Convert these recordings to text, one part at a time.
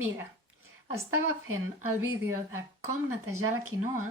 Mira, estava fent el vídeo de com netejar la quinoa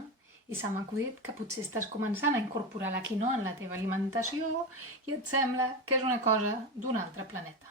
i se m'ha acudit que potser estàs començant a incorporar la quinoa en la teva alimentació i et sembla que és una cosa d'un altre planeta.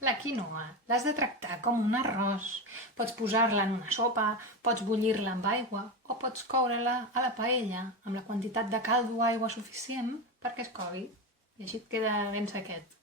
La quinoa l'has de tractar com un arròs. Pots posar-la en una sopa, pots bullir-la amb aigua o pots coure-la a la paella amb la quantitat de caldo o aigua suficient perquè es cogui i així et queda ben sequet.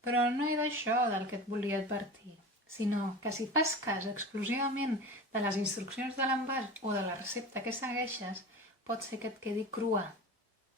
Però no és això del que et volia advertir, sinó que si fas cas exclusivament de les instruccions de l'envàs o de la recepta que segueixes, pot ser que et quedi crua.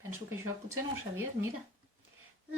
Penso que això potser no ho sabies, mira.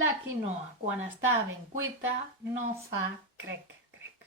La quinoa, quan està ben cuita, no fa crec, crec.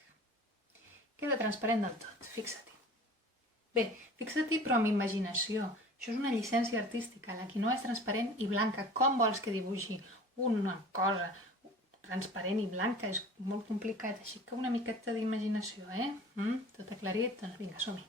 Queda transparent del tot, fixa-t'hi. Bé, fixa-t'hi però amb imaginació. Això és una llicència artística. La quinoa és transparent i blanca. Com vols que dibuixi una cosa transparent i blanca? És molt complicat, així que una miqueta d'imaginació, Tot aclarit? Doncs vinga, som-hi.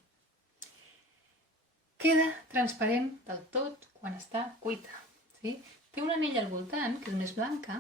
Queda transparent del tot quan està cuita, sí? Té una anella al voltant, que és més blanca,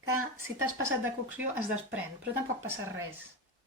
que si t'has passat de cocció es desprèn, però tampoc passa res,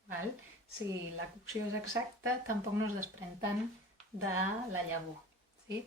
val? Si la cocció és exacta, tampoc no es desprèn tant de la llavor, sí?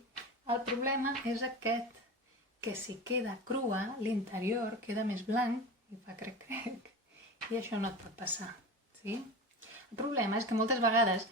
El problema és aquest, que si queda crua, l'interior queda més blanc i fa crec-crec, i això no et pot passar, sí? El problema és que moltes vegades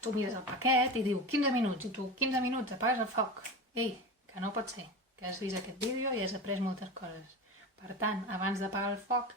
tu mires el paquet i diu 15 minuts, i tu 15 minuts apagues el foc. Ei, que no pot ser, que has vist aquest vídeo i has après moltes coses. Per tant, abans d'apagar el foc,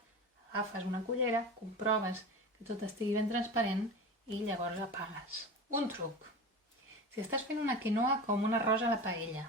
agafes una cullera, comproves que tot estigui ben transparent i llavors apagues. Un truc. Si estàs fent una quinoa com un arròs a la paella,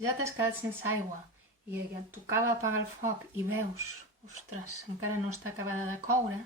ja t'has quedat sense aigua i et tocava apagar el foc i veus, ostres, encara no està acabada de coure,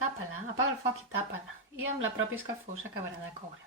tapa-la, apaga el foc i tapa-la, i amb la pròpia escalfor s'acabarà de coure.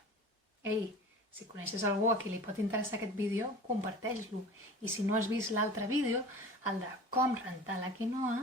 Ei, si coneixes algú a qui li pot interessar aquest vídeo, comparteix-lo. I si no has vist l'altre vídeo, el de com rentar la quinoa,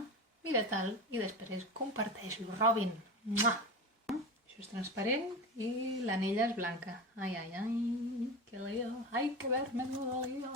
mira-te'l i després comparteix-lo. Robin! Mua! Això és transparent i l'anella és blanca. Ai, ai, ai, que lío! Ai, que verd, menudo lío!